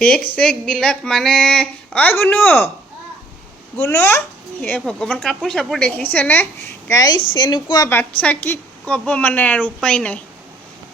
বেগ চেগবিলাক মানে গুণু গুণু হে ভগৱান কাপোৰ চাপোৰ দেখিছেনে গাইছ এনেকুৱা বাচ্ছা কি ক'ব মানে আৰু উপায় নাই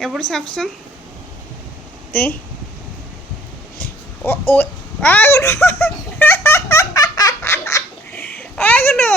এইবোৰ চাওকচোন দে গুণু গুণু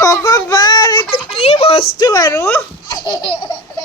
ভগৱান এইটো কি বস্তু বাৰু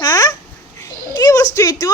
হা কি বস্তু এইটো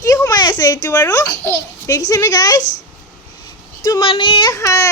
কি সোমাই আছে এইটো বাৰু দেখিছেনে গাইছ এইটো মানে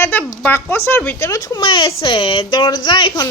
এটা বাকচৰ ভিতৰত সোমাই আছে দৰ্জা এখন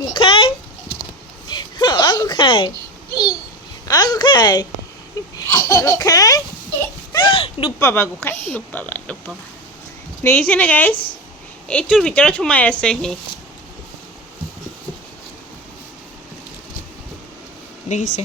গোসাঁই গোসাঁই গোসাঁই গোসাঁই দুখ পাবা গোসাঁই দুখ পাবা দেখিছেনে গাইছ এইটোৰ ভিতৰত সোমাই আছে সি দেখিছে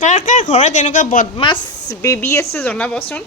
কাৰ কাৰ ঘৰত এনেকুৱা বদমাছ বেবী আছে জনাবচোন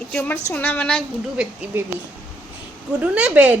এইটো আমাৰ সোনা মানা গুডু বেবী গুডু নে বেড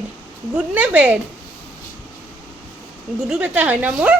গুড নে বেড গুডু বেটা হয় না মোৰ